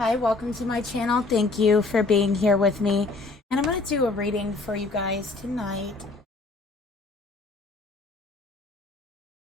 Hi, welcome to my channel. Thank you for being here with me. And I'm going to do a reading for you guys tonight.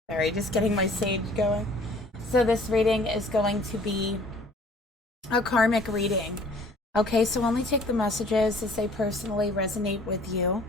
Sorry, just getting my sage going. So this reading is going to be a karmic reading. Okay, so only take the messages as they personally resonate with you.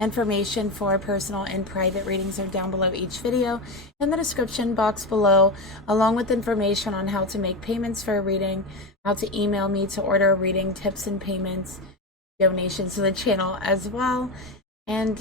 Information for personal and private readings are down below each video in the description box below, along with information on how to make payments for a reading, how to email me to order a reading, tips and payments, donations to the channel as well. And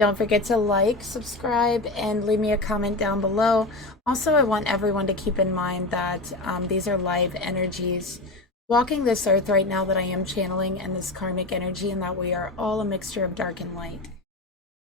don't forget to like, subscribe, and leave me a comment down below. Also, I want everyone to keep in mind that these are live energies walking this earth right now that I am channeling, and this karmic energy, and that we are all a mixture of dark and light.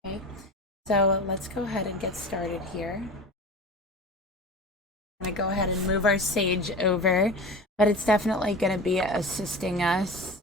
Okay, so let's go ahead and get started here. I'm going to go ahead and move our sage over, but it's definitely going to be assisting us.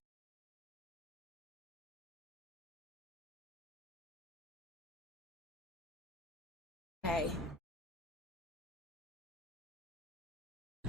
Okay.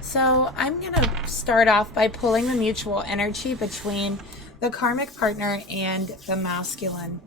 So I'm going to start off by pulling the mutual energy between the karmic partner and the masculine.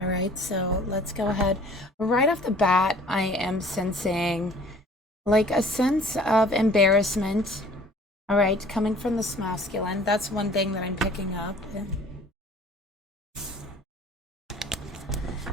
All right, so let's go ahead. Right off the bat, I am sensing like a sense of embarrassment. All right, coming from this masculine. That's one thing that I'm picking up.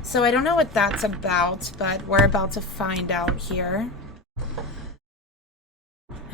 So I don't know what that's about, but we're about to find out here.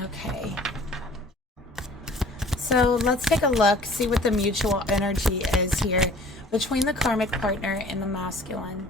Okay. So let's take a look, see what the mutual energy is here between the karmic partner and the masculine.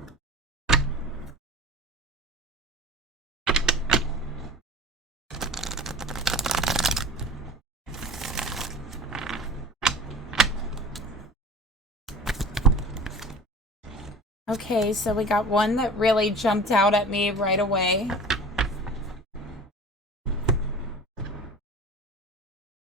Okay, so we got one that really jumped out at me right away.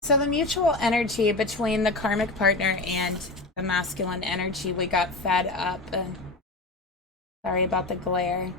So the mutual energy between the karmic partner and the masculine energy, we got fed up. Sorry about the glare.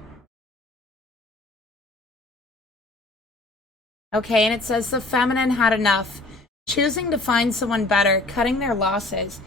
Okay, and it says the feminine had enough, choosing to find someone better, cutting their losses.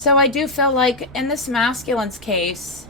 So I do feel like in this masculine's case,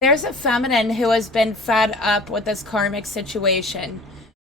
there's a feminine who has been fed up with this karmic situation,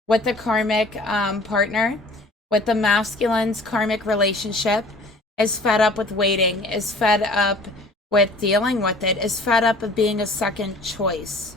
with the karmic partner, with the masculine's karmic relationship, is fed up with waiting, is fed up with dealing with it, is fed up of being a second choice.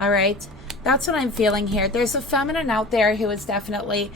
All right, that's what I'm feeling here. There's a feminine out there who is definitely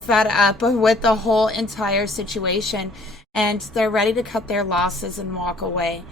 fed up with the whole entire situation, and they're ready to cut their losses and walk away.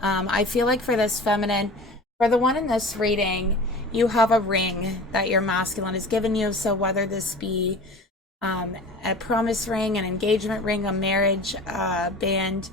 I feel like for this feminine, for the one in this reading, you have a ring that your masculine has given you. So whether this be a promise ring, an engagement ring, a marriage band,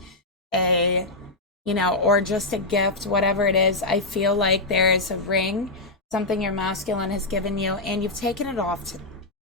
or just a gift, whatever it is, I feel like there is a ring, something your masculine has given you, and you've taken it off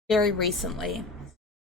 very recently.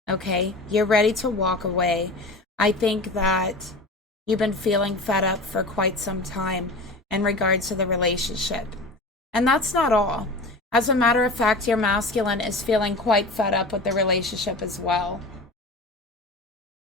Okay, you're ready to walk away. I think that you've been feeling fed up for quite some time in regards to the relationship. And that's not all. As a matter of fact, your masculine is feeling quite fed up with the relationship as well.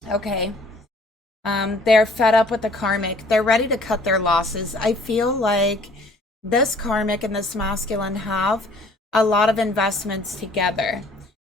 Okay. They're fed up with the karmic. They're ready to cut their losses. I feel like this karmic and this masculine have a lot of investments together.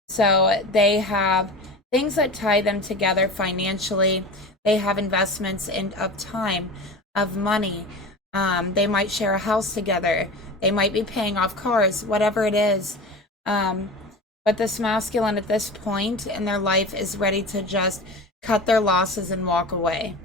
So they have things that tie them together financially. They have investments of time, of money. They might share a house together. They might be paying off cars, whatever it is. But this masculine at this point in their life is ready to just cut their losses and walk away.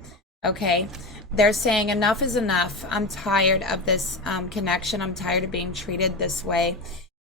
Okay? They're saying enough is enough. I'm tired of this connection. I'm tired of being treated this way.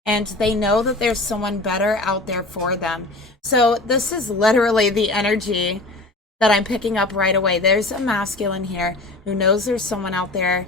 And they know that there's someone better out there for them. So this is literally the energy that I'm picking up right away. There's a masculine here who knows there's someone out there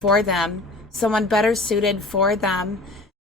for them, someone better suited for them.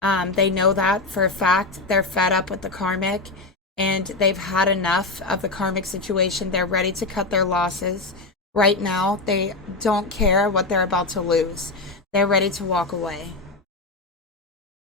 They know that for a fact. They're fed up with the karmic, and they've had enough of the karmic situation. They're ready to cut their losses. Right now, they don't care what they're about to lose. They're ready to walk away.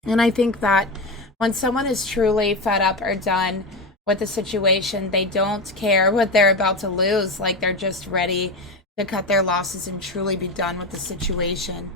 And I think that when someone is truly fed up or done with the situation. They don't care what they're about to lose. Like, they're just ready to cut their losses and truly be done with the situation.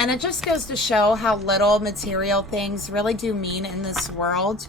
And it just goes to show how little material things really do mean in this world.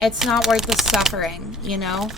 It's not worth the suffering, you know?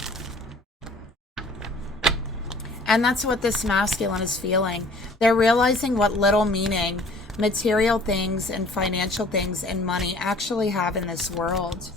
And that's what this masculine is feeling. They're realizing what little meaning material things and financial things and money actually have in this world.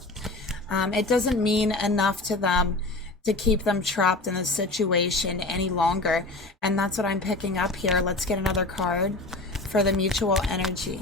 It doesn't mean enough to them to keep them trapped in this situation any longer. And that's what I'm picking up here. Let's get another card for the mutual energy.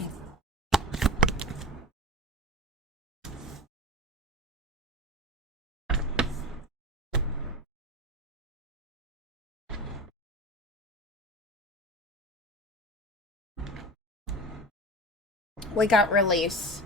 We got release.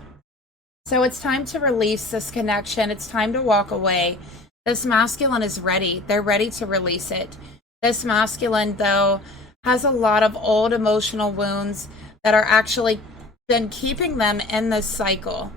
So it's time to release this connection. It's time to walk away. This masculine is ready. They're ready to release it. This masculine, though, has a lot of old emotional wounds that are actually been keeping them in this cycle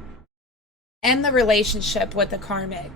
and the relationship with the karmic.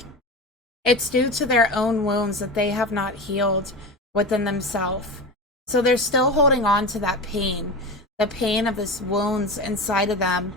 It's due to their own wounds that they have not healed within themselves. So they're still holding on to that pain, the pain of this wounds inside of them.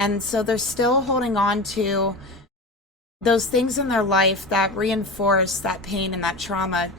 And so they're still holding on to those things in their life that reinforce that pain and that trauma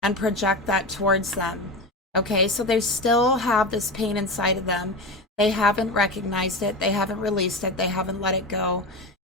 and project that towards them. Okay, so they still have this pain inside of them. They haven't recognized it. They haven't released it. They haven't let it go.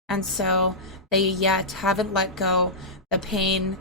And so they yet haven't let go the pain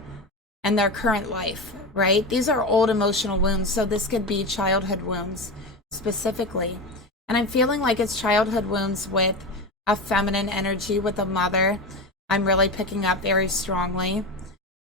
in their current life, right? These are old emotional wounds. So this could be childhood wounds specifically. And I'm feeling like it's childhood wounds with a feminine energy, with a mother. I'm really picking up very strongly.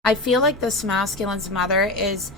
I feel like this masculine's mother is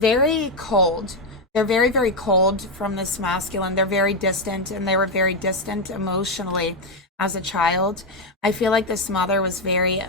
very cold. They're very, very cold from this masculine. They're very distant, and they were very distant emotionally as a child. I feel like this mother was very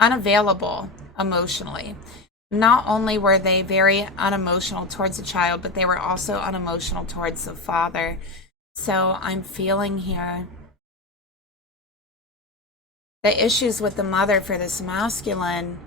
unavailable emotionally. Not only were they very unemotional towards the child, but they were also unemotional towards the father. So I'm feeling here the issues with the mother for this masculine.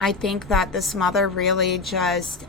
I think that this mother really just,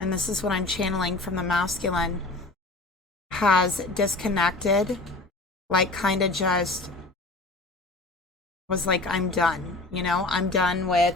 and this is what I'm channeling from the masculine, has disconnected, like kind of just was like, I'm done, you know, I'm done with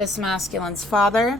this masculine's father.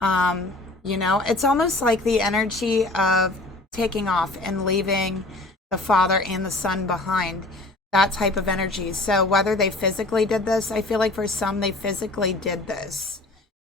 You know, it's almost like the energy of taking off and leaving the father and the son behind. That type of energy. So whether they physically did this, I feel like for some they physically did this,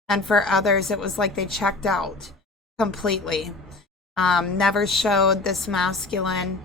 and for others it was like they checked out completely. Never showed this masculine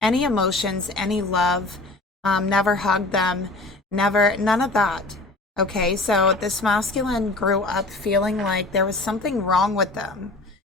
any emotions, any love, never hugged them, none of that. Okay, so this masculine grew up feeling like there was something wrong with them.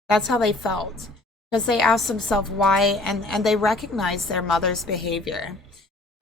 That's how they felt, because they asked themselves why, and they recognized their mother's behavior.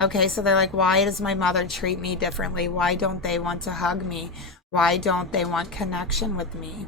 Okay, so they're like, why does my mother treat me differently? Why don't they want to hug me? Why don't they want connection with me?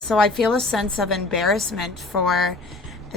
So I feel a sense of embarrassment for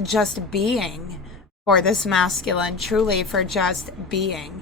just being, for this masculine, truly for just being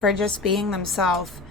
themselves.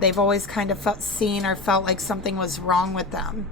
They've always kind of seen or felt like something was wrong with them.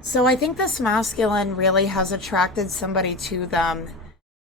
So I think this masculine really has attracted somebody to them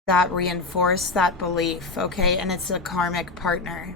that reinforce that belief, okay? And it's a karmic partner.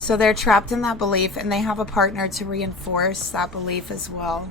So they're trapped in that belief, and they have a partner to reinforce that belief as well.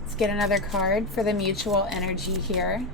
Let's get another card for the mutual energy here.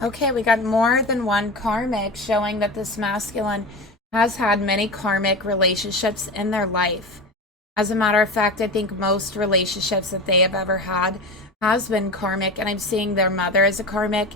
Okay, we got more than one karmic, showing that this masculine has had many karmic relationships in their life. As a matter of fact, I think most relationships that they have ever had has been karmic, and I'm seeing their mother as a karmic,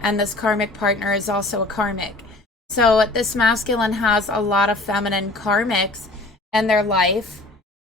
and this karmic partner is also a karmic. So this masculine has a lot of feminine karmics in their life,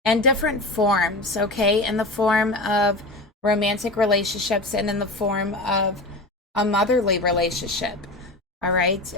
in different forms, okay? In the form of romantic relationships and in the form of a motherly relationship, all right?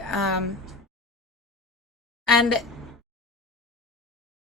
And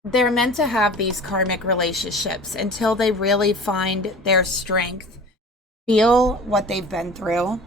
they're meant to have these karmic relationships until they really find their strength, feel what they've been through,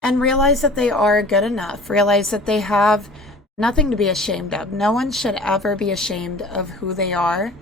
and realize that they are good enough, realize that they have nothing to be ashamed of. No one should ever be ashamed of who they are,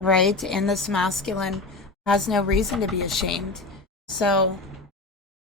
right? And this masculine has no reason to be ashamed. So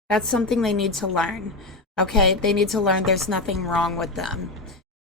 that's something they need to learn, okay? They need to learn there's nothing wrong with them,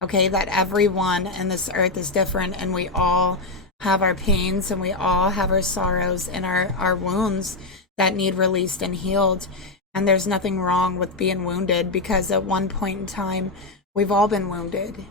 okay? That everyone in this earth is different, and we all have our pains and we all have our sorrows and our wounds that need released and healed. And there's nothing wrong with being wounded, because at one point in time, we've all been wounded.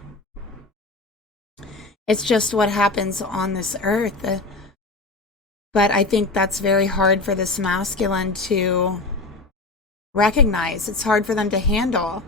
It's just what happens on this earth. But I think that's very hard for this masculine to recognize. It's hard for them to handle.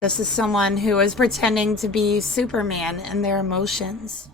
This is someone who is pretending to be Superman in their emotions,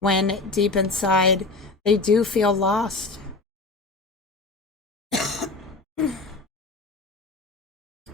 when deep inside, they do feel lost.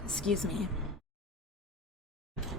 Excuse me.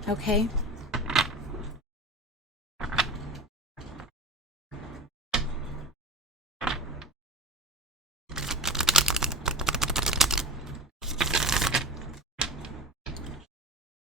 Okay.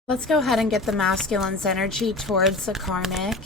Let's go ahead and get the masculine's energy towards the karmic.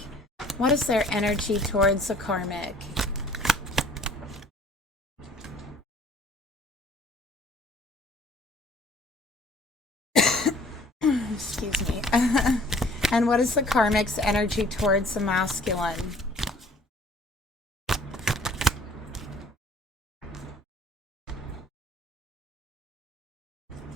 What is their energy towards the karmic? Excuse me. And what is the karmic's energy towards the masculine?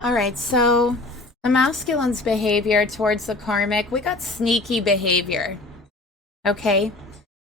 All right, so the masculine's behavior towards the karmic, we got sneaky behavior, okay?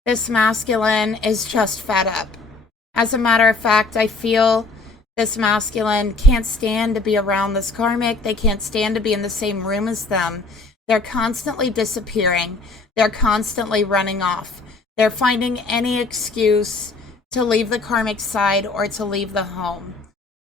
This masculine is just fed up. As a matter of fact, I feel this masculine can't stand to be around this karmic. They can't stand to be in the same room as them. They're constantly disappearing. They're constantly running off. They're finding any excuse to leave the karmic side or to leave the home,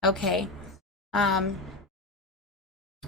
okay?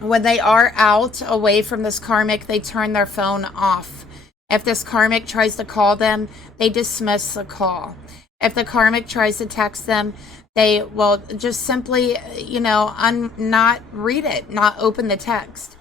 When they are out away from this karmic, they turn their phone off. If this karmic tries to call them, they dismiss the call. If the karmic tries to text them, they will just simply, not read it, not open the text.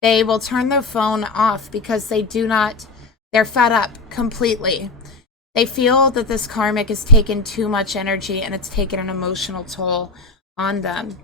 They will turn their phone off because they're fed up completely. They feel that this karmic has taken too much energy and it's taken an emotional toll on them.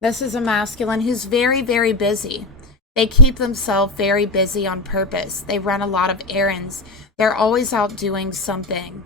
This is a masculine who's very, very busy. They keep themselves very busy on purpose. They run a lot of errands. They're always out doing something.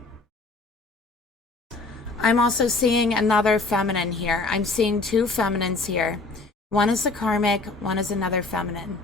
I'm also seeing another feminine here. I'm seeing two feminines here. One is the karmic, one is another feminine.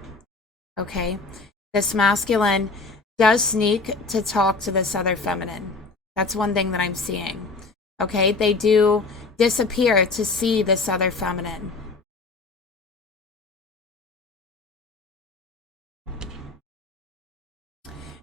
Okay? This masculine does sneak to talk to this other feminine. That's one thing that I'm seeing. Okay? They do disappear to see this other feminine.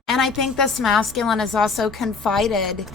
And I think this masculine is also confided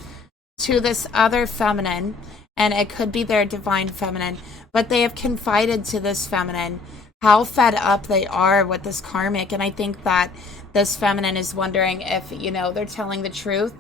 to this other feminine, and it could be their divine feminine, but they have confided to this feminine how fed up they are with this karmic. And I think that this feminine is wondering if, they're telling the truth,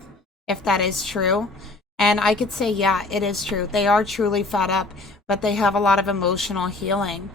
if that is true. And I could say, yeah, it is true. They are truly fed up, but they have a lot of emotional healing,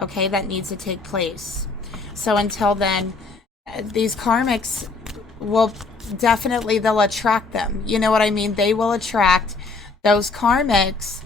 okay, that needs to take place. So until then, these karmics will definitely, they'll attract them. You know what I mean? They will attract those karmics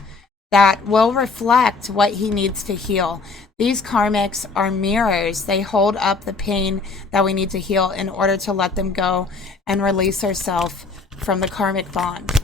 that will reflect what he needs to heal. These karmics are mirrors. They hold up the pain that we need to heal in order to let them go and release ourselves from the karmic bond.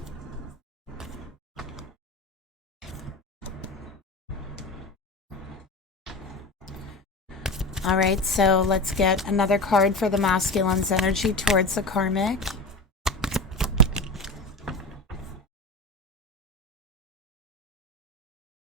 All right, so let's get another card for the masculine's energy towards the karmic.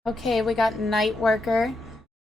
Okay, we got Night Worker.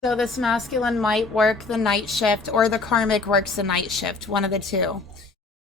So this masculine might work the night shift, or the karmic works the night shift, one of the two.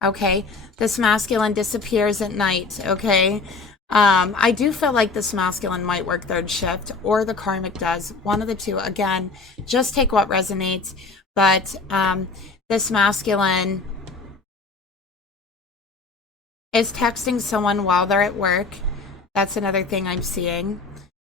Okay, this masculine disappears at night. Okay, I do feel like this masculine might work third shift, or the karmic does, one of the two. Again, just take what resonates. But this masculine is texting someone while they're at work. That's another thing I'm seeing.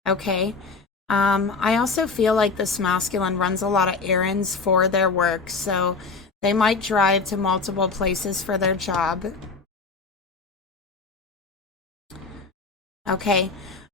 Okay. I also feel like this masculine runs a lot of errands for their work, so they might drive to multiple places for their job. Okay.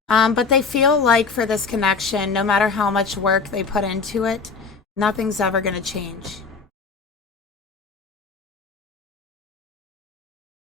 But they feel like for this connection, no matter how much work they put into it, nothing's ever going to change.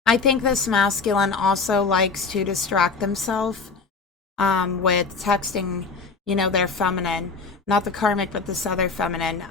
I think this masculine also likes to distract themselves with texting, you know, their feminine, not the karmic, but this other feminine,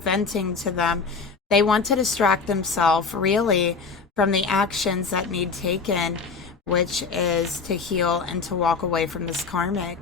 venting to them. They want to distract themselves really from the actions that need taken, which is to heal and to walk away from this karmic.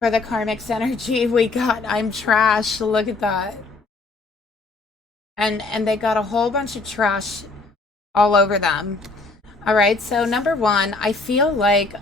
For the karmic's energy, we got I'm trash. Look at that. And they got a whole bunch of trash all over them. All right, so number one, I feel like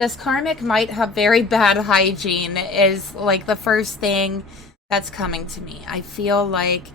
this karmic might have very bad hygiene is like the first thing that's coming to me. I feel like,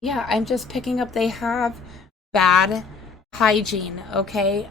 yeah, I'm just picking up they have bad hygiene, okay?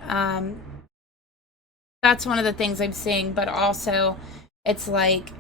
That's one of the things I'm seeing, but also it's like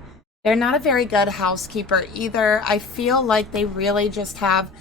they're not a very good housekeeper either. I feel like they really just have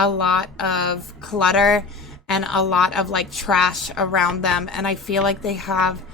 a lot of clutter and a lot of like trash around them, and I feel like they have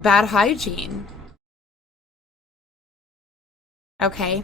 bad hygiene. Okay.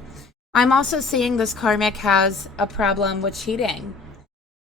I'm also seeing this karmic has a problem with cheating.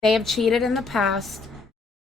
They have cheated in the past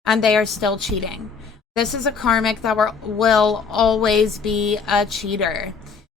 and they are still cheating. This is a karmic that will always be a cheater.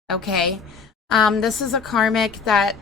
Okay. This is a karmic that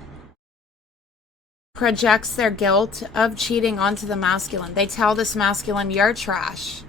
projects their guilt of cheating onto the masculine. They tell this masculine, you're trash.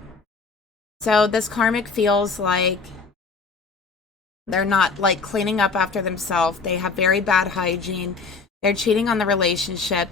So this karmic feels like they're not like cleaning up after themselves. They have very bad hygiene. They're cheating on the relationship.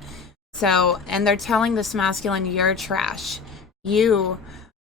So, and they're telling this masculine, you're trash. You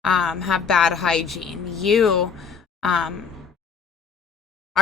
have bad hygiene. You are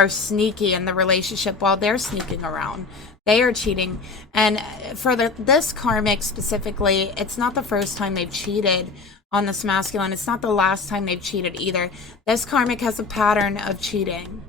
sneaky in the relationship while they're sneaking around. They are cheating. And for this karmic specifically, it's not the first time they've cheated on this masculine. It's not the last time they've cheated either. This karmic has a pattern of cheating.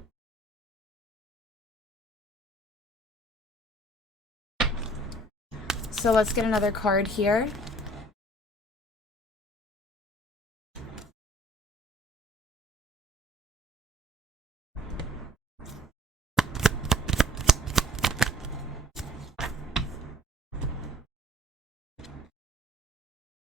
So let's get another card here.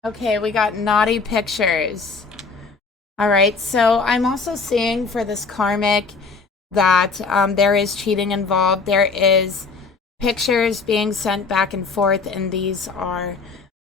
Okay, we got naughty pictures. All right, so I'm also seeing for this karmic that there is cheating involved. There is pictures being sent back and forth, and these are,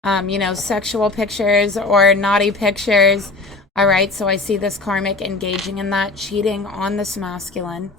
you know, sexual pictures or naughty pictures. All right, so I see this karmic engaging in that, cheating on this masculine.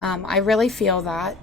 I really feel that.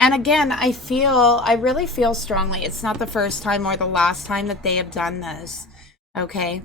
And again, I really feel strongly it's not the first time or the last time that they have done this. Okay.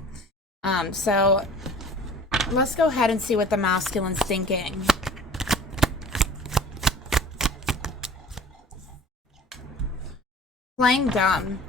So let's go ahead and see what the masculine's thinking. Playing dumb.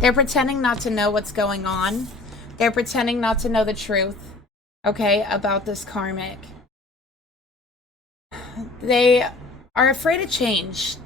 They're pretending not to know what's going on. They're pretending not to know the truth, okay, about this karmic. They are afraid of change.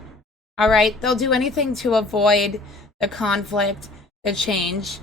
All right, they'll do anything to avoid the conflict, the change.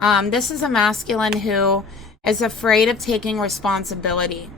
This is a masculine who is afraid of taking responsibility.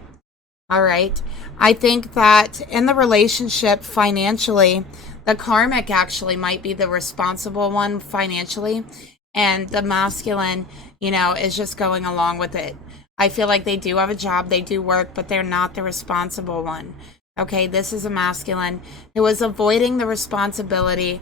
All right, I think that in the relationship financially, the karmic actually might be the responsible one financially, and the masculine, you know, is just going along with it. I feel like they do have a job, they do work, but they're not the responsible one. Okay, this is a masculine who is avoiding the responsibility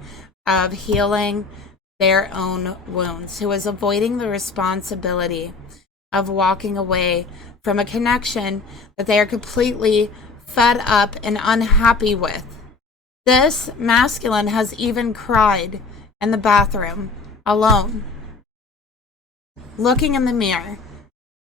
of healing their own wounds, who is avoiding the responsibility of walking away from a connection that they are completely fed up and unhappy with. This masculine has even cried in the bathroom alone, looking in the mirror,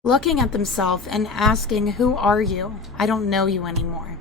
looking at themselves and asking, who are you? I don't know you anymore.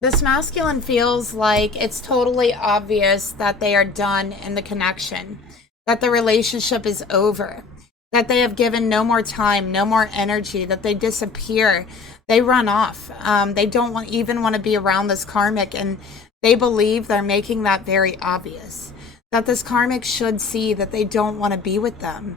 This masculine feels like it's totally obvious that they are done in the connection, that the relationship is over, that they have given no more time, no more energy, that they disappear, they run off. They don't even want to be around this karmic, and they believe they're making that very obvious, that this karmic should see that they don't want to be with them.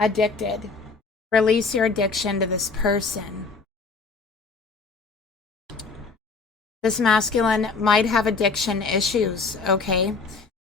Addicted. Release your addiction to this person. This masculine might have addiction issues, okay?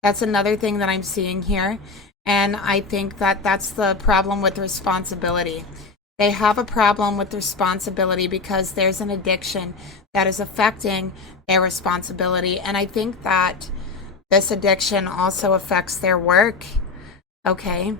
That's another thing that I'm seeing here. And I think that that's the problem with responsibility. They have a problem with responsibility because there's an addiction that is affecting their responsibility. And I think that this addiction also affects their work, okay?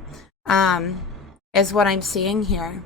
Is what I'm seeing here.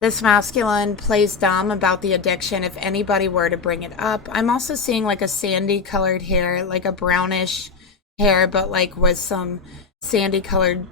This masculine plays dumb about the addiction if anybody were to bring it up. I'm also seeing like a sandy colored hair, like a brownish hair, but like with some sandy colored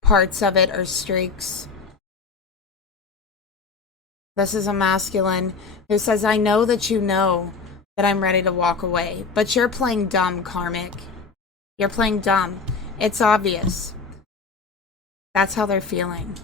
parts of it or streaks. This is a masculine who says, I know that you know that I'm ready to walk away, but you're playing dumb, karmic. You're playing dumb. It's obvious. That's how they're feeling.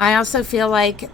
I also feel like,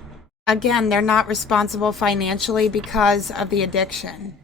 again, they're not responsible financially because of the addiction,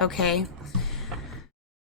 okay?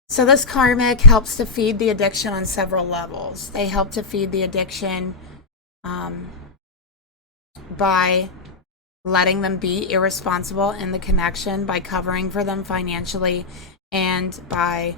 So this karmic helps to feed the addiction on several levels. They help to feed the addiction by letting them be irresponsible in the connection, by covering for them financially, and by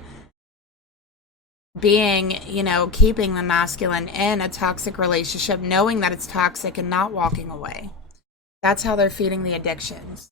being, keeping the masculine in a toxic relationship, knowing that it's toxic and not walking away. That's how they're feeding the addictions.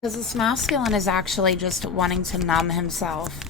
Because this masculine is actually just wanting to numb himself.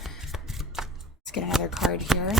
Let's get another card here.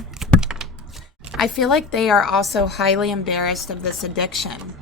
I feel like they are also highly embarrassed of this addiction.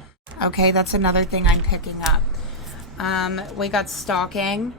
Okay, that's another thing I'm picking up. We got stalking,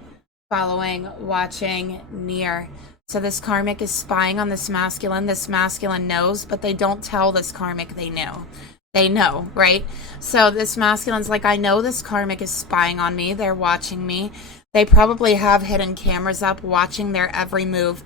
following, watching, near. So this karmic is spying on this masculine. This masculine knows, but they don't tell this karmic they know. They know, right? So this masculine's like, I know this karmic is spying on me. They're watching me. They probably have hidden cameras up watching their every move,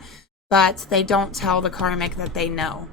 but they don't tell the karmic that they know.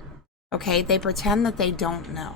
Okay? They pretend that they don't know.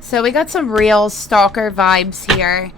So we got some real stalker vibes here.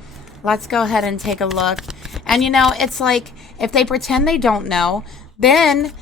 Let's go ahead and take a look. And it's like, if they pretend they don't know, then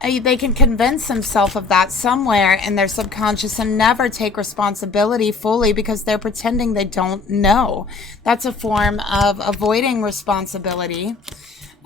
they can convince themselves of that somewhere in their subconscious and never take responsibility fully because they're pretending they don't know. That's a form of avoiding responsibility.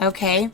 Okay.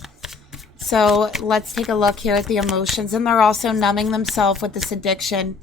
So let's take a look here at the emotions. And they're also numbing themselves with this addiction.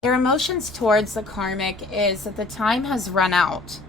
Their emotions towards the karmic is that the time has run out.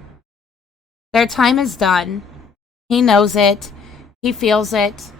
Their time is done. He knows it. He feels it.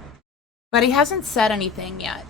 But he hasn't said anything yet.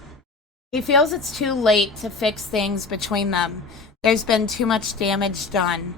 He feels it's too late to fix things between them. There's been too much damage done.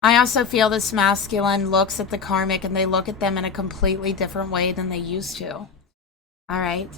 I also feel this masculine looks at the karmic and they look at them in a completely different way than they used to. All right.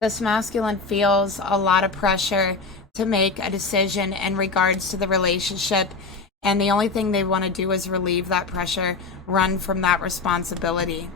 This masculine feels a lot of pressure to make a decision in regards to the relationship, and the only thing they want to do is relieve that pressure, run from that responsibility.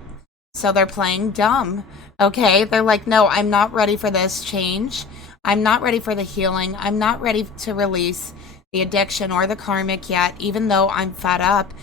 So they're playing dumb, okay? They're like, no, I'm not ready for this change. I'm not ready for the healing. I'm not ready to release the addiction or the karmic yet, even though I'm fed up.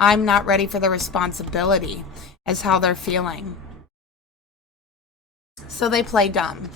I'm not ready for the responsibility, is how they're feeling. So they play dumb.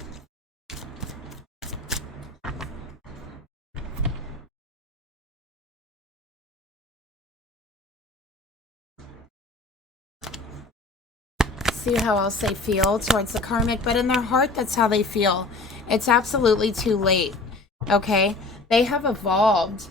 see how else they feel towards the karmic, but in their heart, that's how they feel. It's absolutely too late, okay? They have evolved,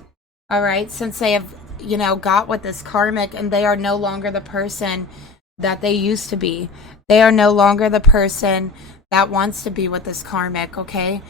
all right, since they have, you know, got with this karmic, and they are no longer the person that they used to be. They are no longer the person that wants to be with this karmic, okay?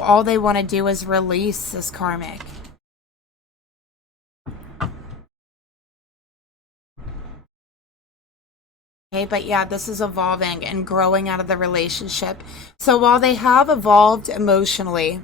All they want to do is release this karmic. Okay, but yeah, this is evolving and growing out of the relationship. So while they have evolved emotionally,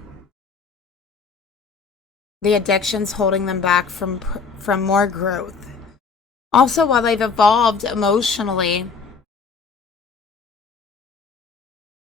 the addiction's holding them back from more growth. Also, while they've evolved emotionally,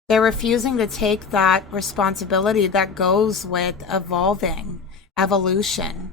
they're refusing to take that responsibility that goes with evolving, evolution.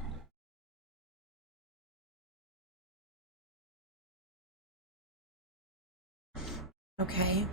Okay.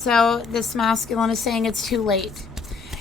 So this masculine is saying it's too late.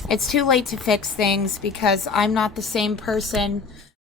It's too late to fix things because I'm not the same person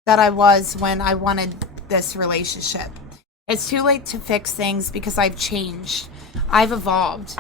that I was when I wanted this relationship. It's too late to fix things because I've changed. I've evolved.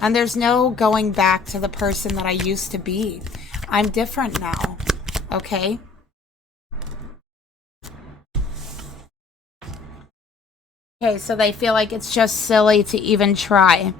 And there's no going back to the person that I used to be. I'm different now. Okay? Okay, so they feel like it's just silly to even try.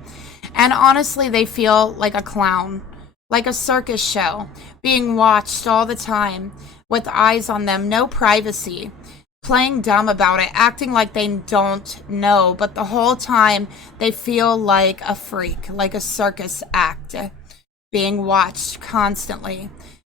And honestly, they feel like a clown, like a circus show, being watched all the time with eyes on them, no privacy, playing dumb about it, acting like they don't know, but the whole time they feel like a freak, like a circus act, being watched constantly,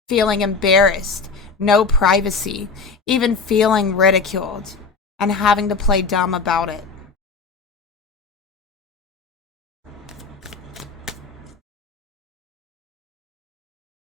feeling embarrassed, no privacy, even feeling ridiculed, and having to play dumb about it.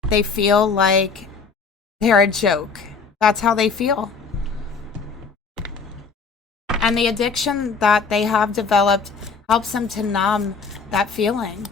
They feel like they're a joke. That's how they feel. And the addiction that they have developed helps them to numb that feeling.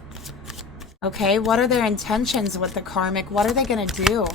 Okay, what are their intentions with the karmic? What are they going to do?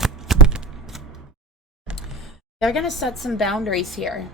They're going to set some boundaries here.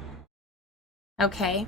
Okay.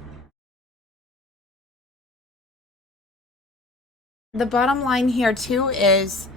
The bottom line here too is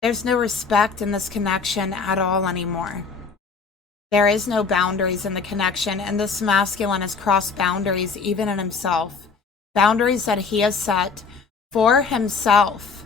there's no respect in this connection at all anymore. There is no boundaries in the connection, and this masculine has crossed boundaries even in himself. Boundaries that he has set for himself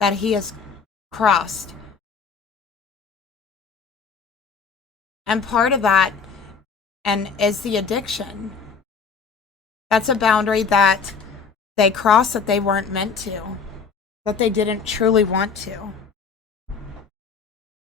that he has crossed. And part of that is the addiction. That's a boundary that they crossed that they weren't meant to, that they didn't truly want to.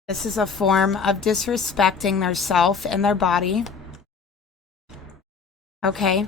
This is a form of disrespecting their self and their body. Okay?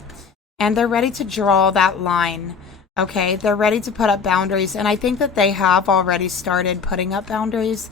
And they're ready to draw that line. Okay? They're ready to put up boundaries. And I think that they have already started putting up boundaries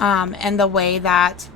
in the way that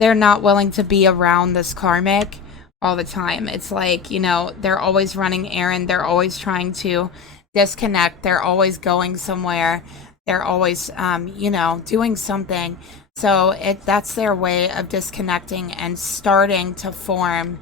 they're not willing to be around this karmic all the time. It's like, you know, they're always running errand. They're always trying to disconnect. They're always going somewhere. They're always, you know, doing something. So that's their way of disconnecting and starting to form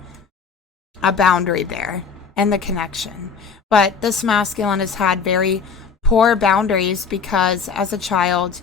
a boundary there in the connection. But this masculine has had very poor boundaries because as a child,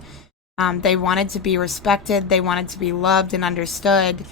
they wanted to be respected. They wanted to be loved and understood.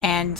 And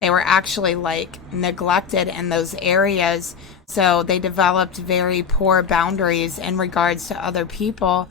they were actually like neglected in those areas. So they developed very poor boundaries in regards to other people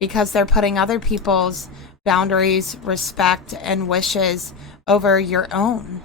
because they're putting other people's boundaries, respect, and wishes over your own.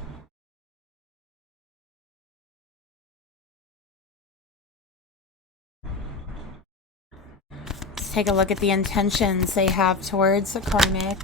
Let's take a look at the intentions they have towards the karmic.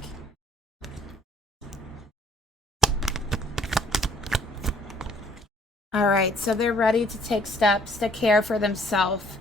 All right, so they're ready to take steps to care for themselves,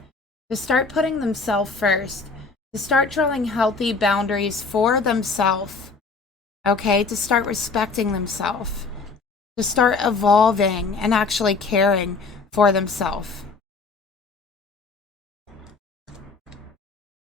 to start putting themselves first, to start drawing healthy boundaries for themselves, okay, to start respecting themselves, to start evolving and actually caring for themselves.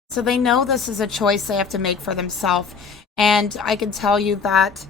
So they know this is a choice they have to make for themselves. And I can tell you that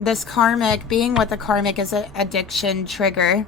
this karmic, being with the karmic, is an addiction trigger.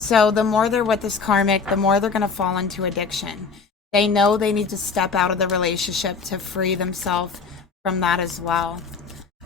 So the more they're with this karmic, the more they're going to fall into addiction. They know they need to step out of the relationship to free themselves from that as well.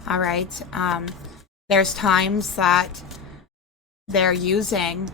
All right. There's times that they're using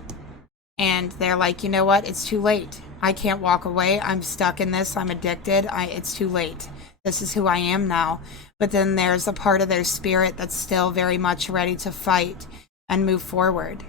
and they're like, you know what? It's too late. I can't walk away. I'm stuck in this. I'm addicted. It's too late. This is who I am now. But then there's a part of their spirit that's still very much ready to fight and move forward.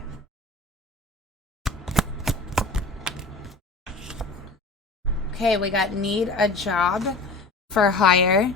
Okay, we got need a job for hire.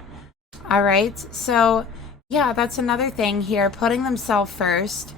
All right, so yeah, that's another thing here, putting themselves first.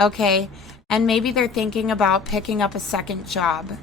Okay, and maybe they're thinking about picking up a second job.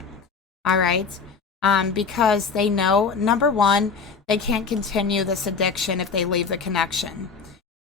All right, because they know, number one, they can't continue this addiction if they leave the connection.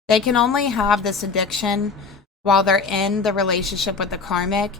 They can only have this addiction while they're in the relationship with the karmic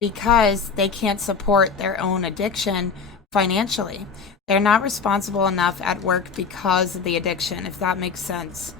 because they can't support their own addiction financially. They're not responsible enough at work because of the addiction, if that makes sense.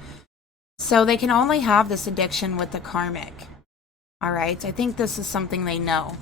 So they can only have this addiction with the karmic. All right, I think this is something they know.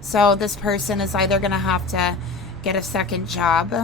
So this person is either going to have to get a second job,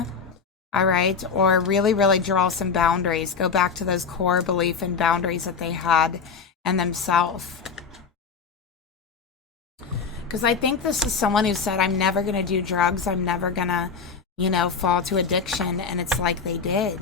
all right, or really, really draw some boundaries, go back to those core belief and boundaries that they had in themselves. Because I think this is someone who said, I'm never going to do drugs. I'm never going to, you know, fall to addiction. And it's like they did.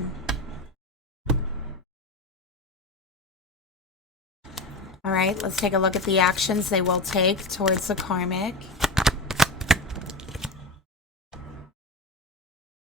All right, let's take a look at the actions they will take towards the karmic.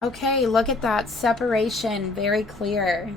Okay, look at that. Separation. Very clear.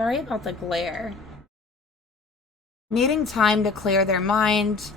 Sorry about the glare. Needing time to clear their mind.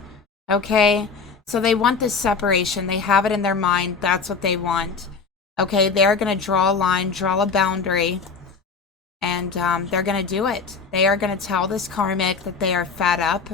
Okay, so they want this separation. They have it in their mind. That's what they want. Okay, they're going to draw a line, draw a boundary, and they're going to do it. They are going to tell this karmic that they are fed up,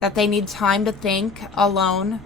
that they need time to think alone,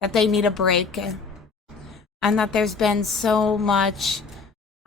that they need a break, and that there's been so much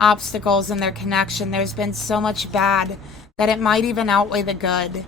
obstacles in their connection. There's been so much bad that it might even outweigh the good.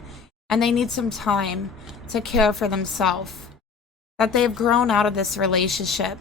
And they need some time to care for themselves. That they have grown out of this relationship.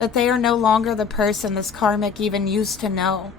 That they are no longer the person this karmic even used to know.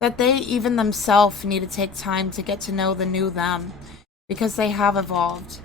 That they even themselves need to take time to get to know the new them. Because they have evolved.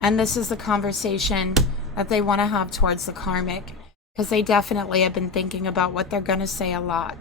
And this is the conversation that they want to have towards the karmic. Because they definitely have been thinking about what they're going to say a lot.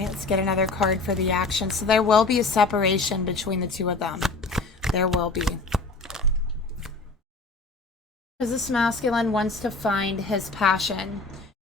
Let's get another card for the action. So there will be a separation between the two of them. There will be. Because this masculine wants to find his passion.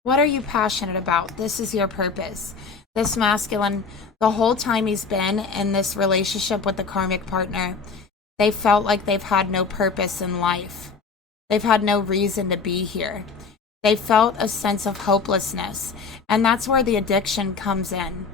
What are you passionate about? This is your purpose. This masculine, the whole time he's been in this relationship with the karmic partner, they felt like they've had no purpose in life. They've had no reason to be here. They felt a sense of hopelessness, and that's where the addiction comes in.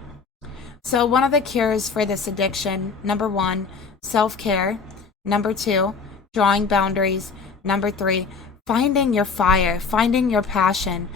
So one of the cures for this addiction, number one, self-care. Number two, drawing boundaries. Number three, finding your fire, finding your passion,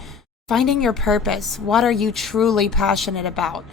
finding your purpose. What are you truly passionate about?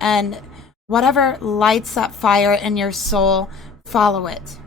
And whatever lights that fire in your soul, follow it.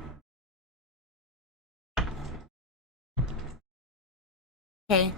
Okay.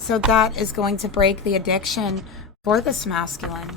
So that is going to break the addiction for this masculine.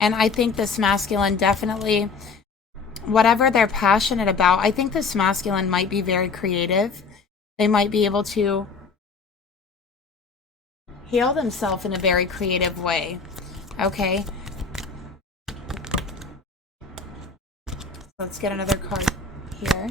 And I think this masculine definitely, whatever they're passionate about, I think this masculine might be very creative. They might be able to heal themselves in a very creative way. Okay. Let's get another card here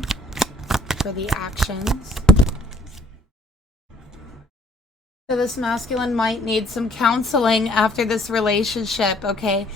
for the actions. So this masculine might need some counseling after this relationship, okay?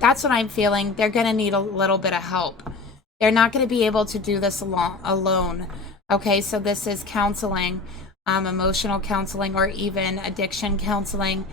That's what I'm feeling. They're going to need a little bit of help. They're not going to be able to do this alone, okay? So this is counseling, emotional counseling, or even addiction counseling.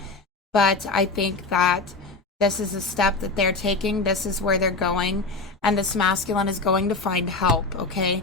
But I think that this is a step that they're taking. This is where they're going. And this masculine is going to find help, okay?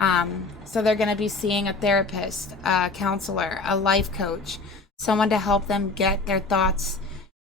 So they're going to be seeing a therapist, a counselor, a life coach, someone to help them get their thoughts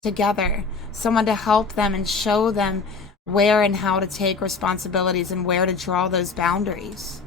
together, someone to help them and show them where and how to take responsibilities and where to draw those boundaries.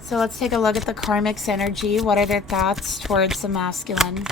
So let's take a look at the Karmic's energy. What are their thoughts towards the masculine?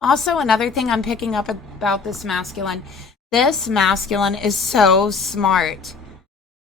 Also, another thing I'm picking up about this masculine is so smart.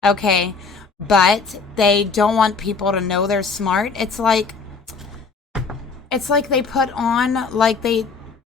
Okay, but they don't want people to know they're smart. It's like they put on like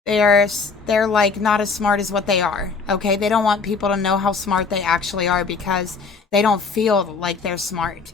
they're like not as smart as what they are. Okay, they don't want people to know how smart they actually are because they don't feel like they're smart.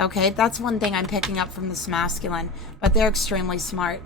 Okay, that's one thing I'm picking up from this masculine, but they're extremely smart.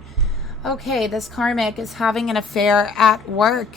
Okay, this Karmic is having an affair at work.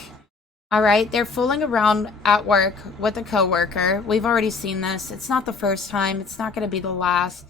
All right, they're fooling around at work with a coworker. We've already seen this. It's not the first time. It's not going to be the last.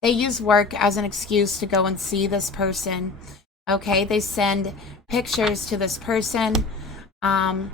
They use work as an excuse to go and see this person. Okay, they send pictures to this person. And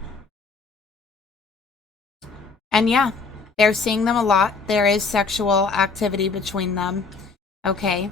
yeah, they're seeing them a lot. There is sexual activity between them. Okay.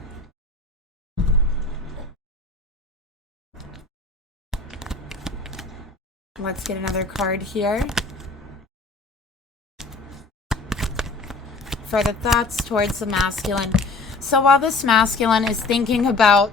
Let's get another card here. For the thoughts towards the masculine. So while this masculine is thinking about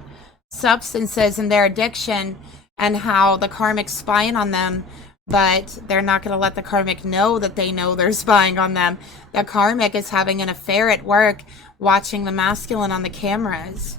substances and their addiction and how the Karmic's spying on them, but they're not going to let the Karmic know that they know they're spying on them. The Karmic is having an affair at work, watching the masculine on the cameras.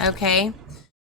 Okay?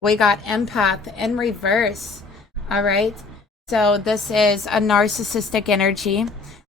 We got empath in reverse. All right? So this is a narcissistic energy.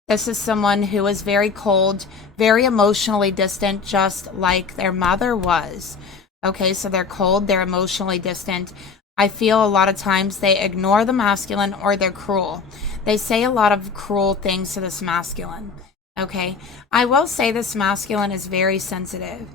This is someone who is very cold, very emotionally distant, just like their mother was. Okay, so they're cold, they're emotionally distant. I feel a lot of times they ignore the masculine or they're cruel. They say a lot of cruel things to this masculine. Okay, I will say this masculine is very sensitive.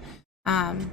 And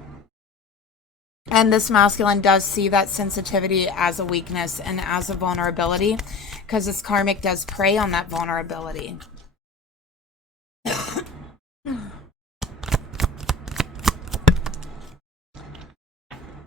this masculine does see that sensitivity as a weakness and as a vulnerability, because this Karmic does prey on that vulnerability.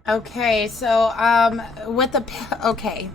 Okay, so with the okay,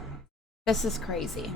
this is crazy.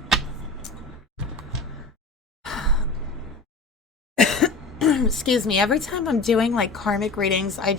Excuse me. Every time I'm doing like Karmic readings, I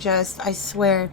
swear,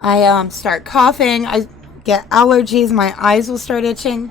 I start coughing. I get allergies. My eyes will start itching.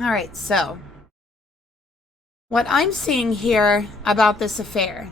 All right, so what I'm seeing here about this affair,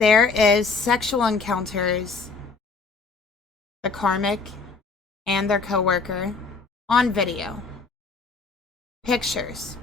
there is sexual encounters, the Karmic and their coworker, on video. Pictures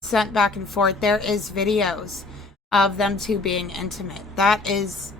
sent back and forth. There is videos of them two being intimate. That is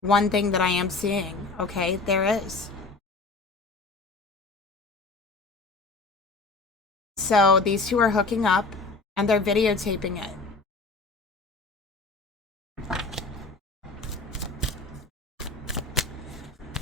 one thing that I am seeing. Okay, there is. So these two are hooking up and they're videotaping it.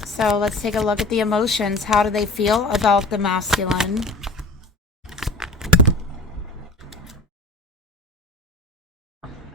So let's take a look at the emotions. How do they feel about the masculine?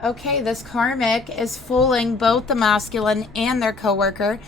Okay, this Karmic is fooling both the masculine and their coworker.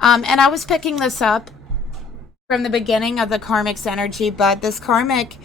And I was picking this up from the beginning of the Karmic's energy, but this Karmic,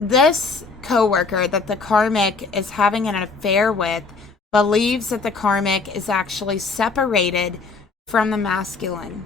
this coworker that the Karmic is having an affair with, believes that the Karmic is actually separated from the masculine.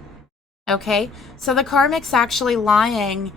Okay, so the Karmic's actually lying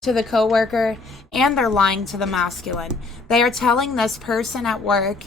to the coworker and they're lying to the masculine. They are telling this person at work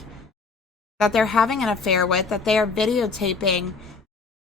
that they're having an affair with, that they are videotaping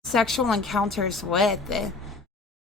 sexual encounters with,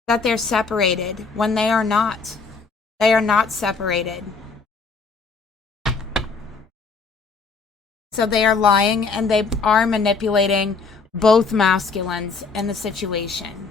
that they're separated when they are not. They are not separated. So they are lying and they are manipulating both masculines in the situation.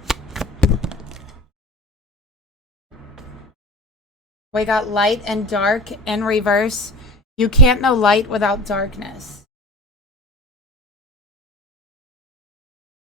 We got light and dark in reverse. You can't know light without darkness.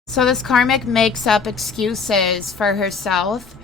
So this Karmic makes up excuses for herself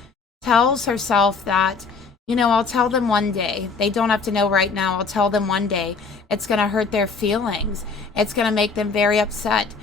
tells herself that, you know, I'll tell them one day. They don't have to know right now. I'll tell them one day. It's going to hurt their feelings. It's going to make them very upset.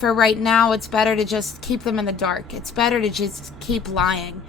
For right now, it's better to just keep them in the dark. It's better to just keep lying.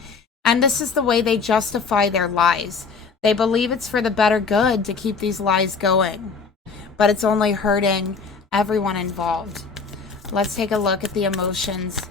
And this is the way they justify their lies. They believe it's for the better good to keep these lies going. But it's only hurting everyone involved. Let's take a look at the emotions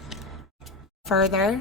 further.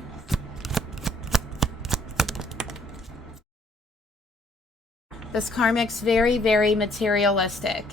This karmic's very, very materialistic.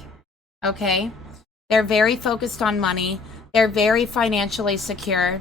Okay? They're very focused on money. They're very financially secure.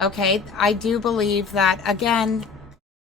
Okay? I do believe that, again,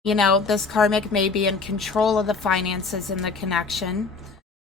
you know, this karmic may be in control of the finances in the connection.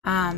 But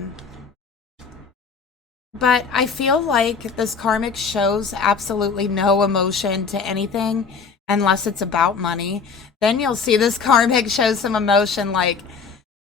I feel like this karmic shows absolutely no emotion to anything unless it's about money. Then you'll see this karmic show some emotion, like,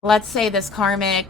let's say this karmic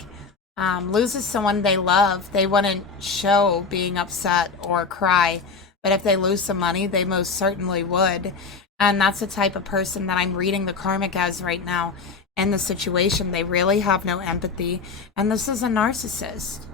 loses someone they love. They wouldn't show being upset or cry. But if they lose some money, they most certainly would. And that's the type of person that I'm reading the karmic as right now. In the situation, they really have no empathy. And this is a narcissist.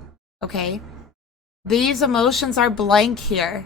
Okay? These emotions are blank here.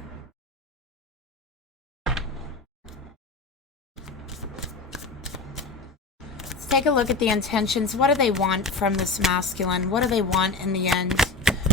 Let's take a look at the intentions. What do they want from this masculine? What do they want in the end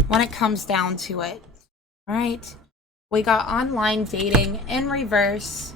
when it comes down to it? All right. We got online dating in reverse.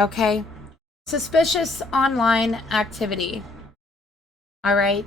Okay. Suspicious online activity. All right.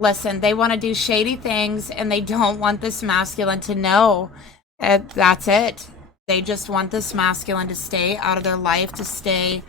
Listen, they want to do shady things and they don't want this masculine to know. That's it. They just want this masculine to stay out of their life, to stay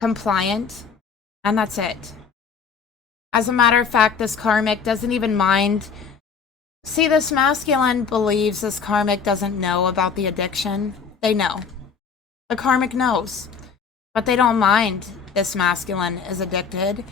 compliant, and that's it. As a matter of fact, this karmic doesn't even mind. See, this masculine believes this karmic doesn't know about the addiction. They know. The karmic knows. But they don't mind this masculine is addicted.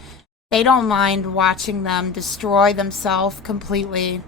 They don't mind watching them destroy themselves completely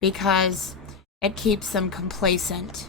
because it keeps them complacent.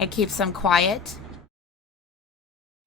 It keeps them quiet.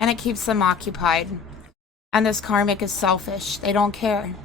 And it keeps them occupied. And this karmic is selfish. They don't care.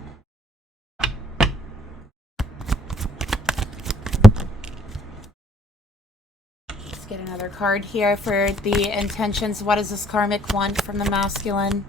Get another card here for the intentions. What does this karmic want from the masculine?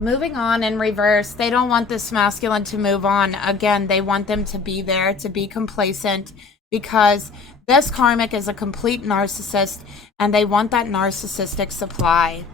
Moving on in reverse. They don't want this masculine to move on. Again, they want them to be there, to be complacent, because this karmic is a complete narcissist and they want that narcissistic supply.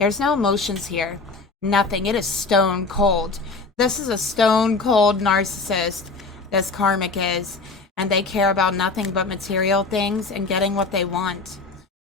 There's no emotions here. Nothing. It is stone cold. This is a stone cold narcissist. This karmic is. And they care about nothing but material things and getting what they want.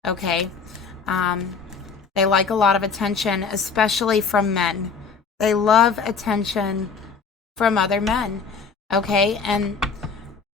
Okay? They like a lot of attention, especially from men. They love attention from other men. Okay? And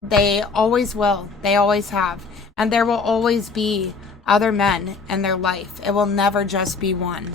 they always will. They always have. And there will always be other men in their life. It will never just be one.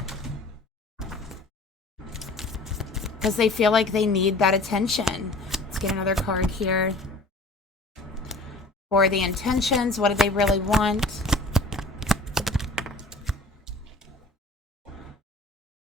Because they feel like they need that attention. Let's get another card here. For the intentions, what do they really want?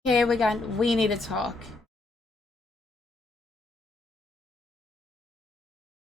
Okay, we need to talk.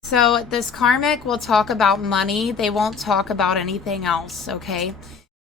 So this karmic will talk about money. They won't talk about anything else, okay?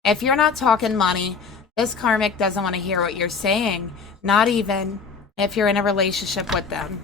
If you're not talking money, this karmic doesn't want to hear what you're saying. Not even if you're in a relationship with them.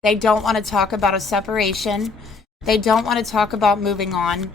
They don't want to talk about a separation. They don't want to talk about moving on.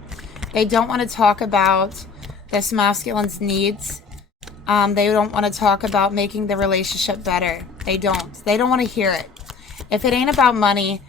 They don't want to talk about this masculine's needs. They don't want to talk about making the relationship better. They don't. They don't want to hear it. If it ain't about money,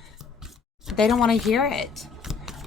they don't want to hear it.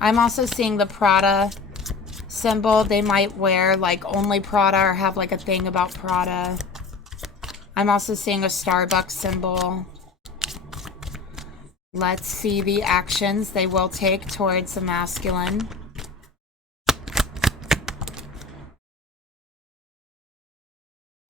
I'm also seeing the Prada symbol. They might wear like only Prada or have like a thing about Prada. I'm also seeing a Starbucks symbol. Let's see the actions they will take towards the masculine.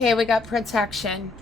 Okay, we got protection.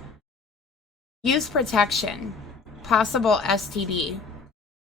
Use protection. Possible STD.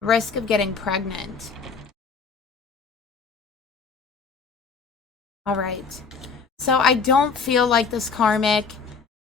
Risk of getting pregnant. All right. So I don't feel like this karmic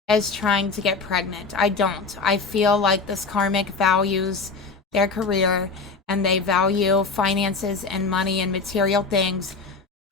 is trying to get pregnant. I don't. I feel like this karmic values their career and they value finances and money and material things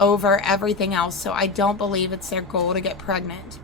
over everything else. So I don't believe it's their goal to get pregnant.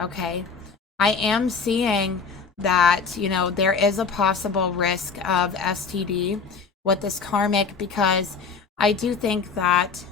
Okay. I am seeing that, you know, there is a possible risk of STD with this karmic because I do think that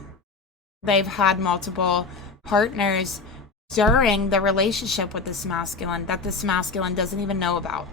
they've had multiple partners during the relationship with this masculine that this masculine doesn't even know about.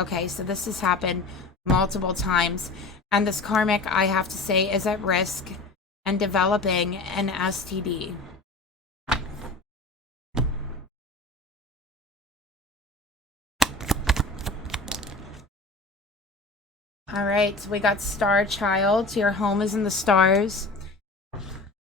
Okay, so this has happened multiple times. And this karmic, I have to say, is at risk and developing an STD. All right, so we got Star Child. Your home is in the stars.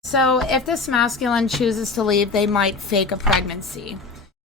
So if this masculine chooses to leave, they might fake a pregnancy.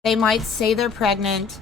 They might say they're pregnant,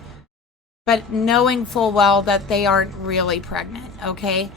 but knowing full well that they aren't really pregnant, okay?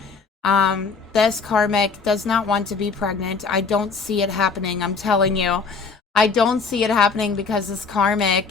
This karmic does not want to be pregnant. I don't see it happening. I'm telling you. I don't see it happening because this karmic,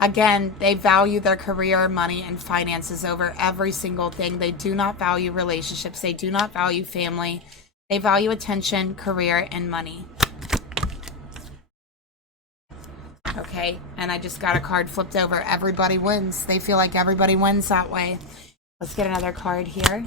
again, they value their career, money, and finances over every single thing. They do not value relationships. They do not value family. They value attention, career, and money. Okay, and I just got a card flipped over. Everybody wins. They feel like everybody wins that way. Let's get another card here.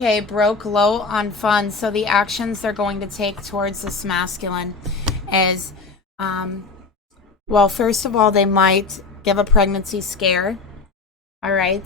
Okay, broke low on funds. So the actions they're going to take towards this masculine is, well, first of all, they might give a pregnancy scare. All right.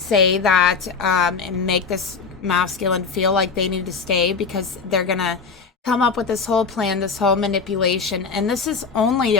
Say that and make this masculine feel like they need to stay because they're going to come up with this whole plan, this whole manipulation. And this is only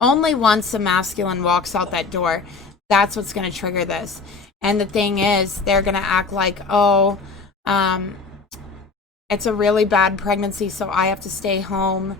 once a masculine walks out that door, that's what's going to trigger this. And the thing is, they're going to act like, oh, it's a really bad pregnancy, so I have to stay home.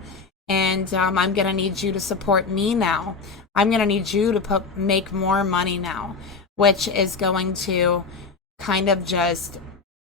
And I'm going to need you to support me now. I'm going to need you to make more money now, which is going to kind of just,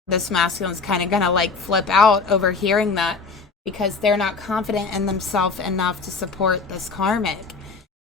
this masculine's kind of going to like flip out over hearing that because they're not confident in themselves enough to support this karmic.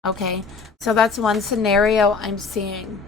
Okay, so that's one scenario I'm seeing.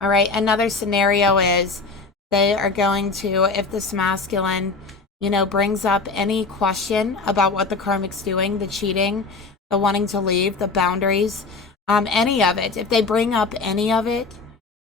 All right, another scenario is they are going to, if this masculine, you know, brings up any question about what the karmic's doing, the cheating, the wanting to leave, the boundaries, any of it, if they bring up any of it,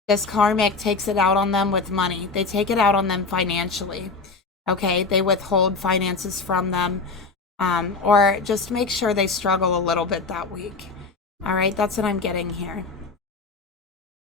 this karmic takes it out on them with money. They take it out on them financially. Okay, they withhold finances from them, or just make sure they struggle a little bit that week. All right, that's what I'm getting here.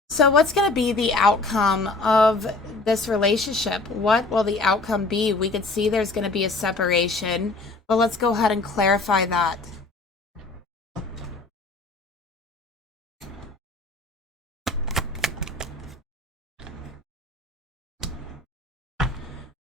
So what's going to be the outcome of this relationship? What will the outcome be? We could see there's going to be a separation, but let's go ahead and clarify that.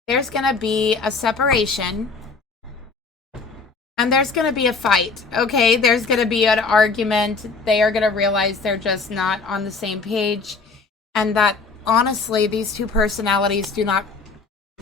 There's going to be a separation, and there's going to be a fight, okay? There's going to be an argument. They are going to realize they're just not on the same page, and that, honestly, these two personalities do not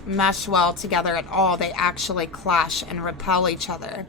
mesh well together at all. They actually clash and repel each other.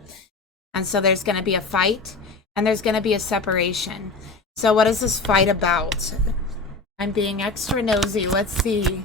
And so there's going to be a fight, and there's going to be a separation. So what is this fight about? I'm being extra nosy. Let's see.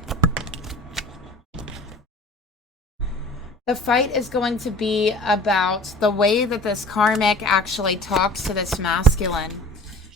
The fight is going to be about the way that this karmic actually talks to this masculine.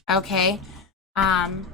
Okay? And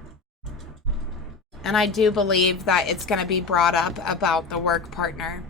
I do believe that it's going to be brought up about the work partner.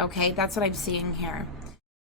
Okay? That's what I'm seeing here.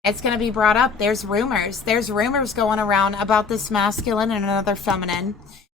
It's going to be brought up. There's rumors. There's rumors going around about this masculine and another feminine.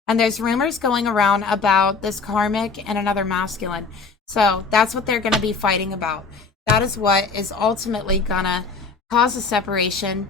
And there's rumors going around about this karmic and another masculine. So that's what they're going to be fighting about. That is what is ultimately gonna cause a separation.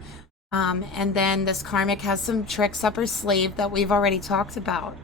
And then this karmic has some tricks up her sleeve that we've already talked about.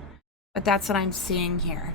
But that's what I'm seeing here.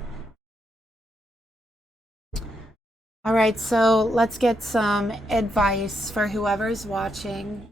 All right, so let's get some advice for whoever's watching.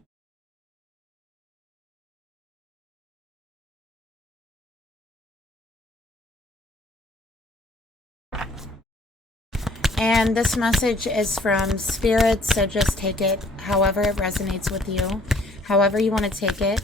And this message is from Spirit, so just take it however it resonates with you, however you want to take it.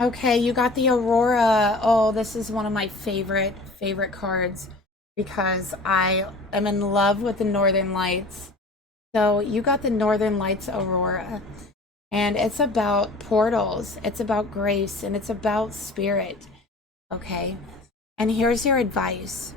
Okay, you got the Aurora. Oh, this is one of my favorite cards because I am in love with the Northern Lights. So you got the Northern Lights Aurora. And it's about portals, it's about grace, and it's about spirit. Okay? And here's your advice.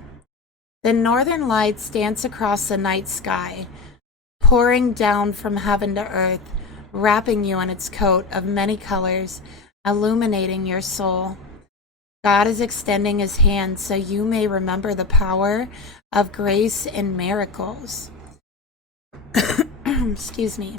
The Northern Lights dance across the night sky, pouring down from heaven to earth, wrapping you in its coat of many colors, illuminating your soul. God is extending his hand so you may remember the power of grace and miracles. Excuse me.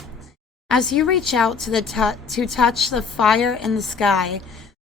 As you reach out to touch the fire in the sky,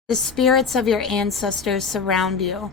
the spirits of your ancestors surround you,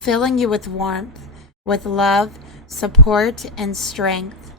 filling you with warmth, with love, support, and strength.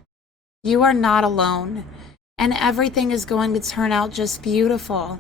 You are not alone, and everything is going to turn out just beautiful.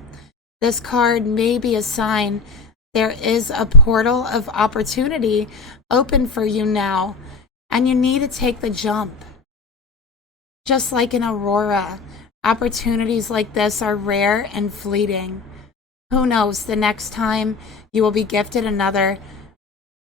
This card may be a sign there is a portal of opportunity open for you now, and you need to take the jump. Just like an aurora, opportunities like this are rare and fleeting. Who knows, the next time you will be gifted another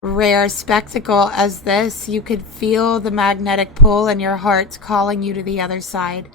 rare spectacle as this, you could feel the magnetic pull in your heart calling you to the other side.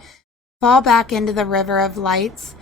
Fall back into the river of lights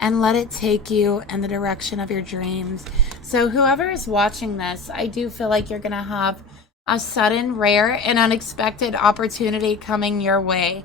and let it take you in the direction of your dreams. So whoever is watching this, I do feel like you're going to have a sudden, rare, and unexpected opportunity coming your way.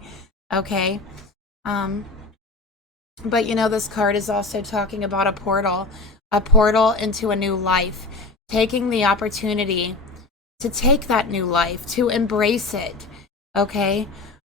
Okay? But you know, this card is also talking about a portal into a new life, taking the opportunity to take that new life, to embrace it, okay?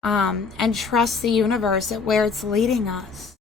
And trust the universe at where it's leading us.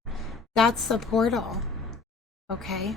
That's the portal, okay?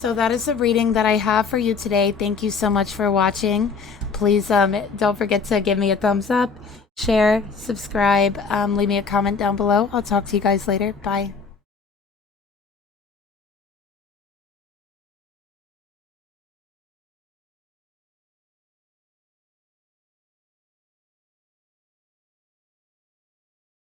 So that is the reading that I have for you today. Thank you so much for watching. Please don't forget to give me a thumbs up, share, subscribe, leave me a comment down below. I'll talk to you guys later. Bye.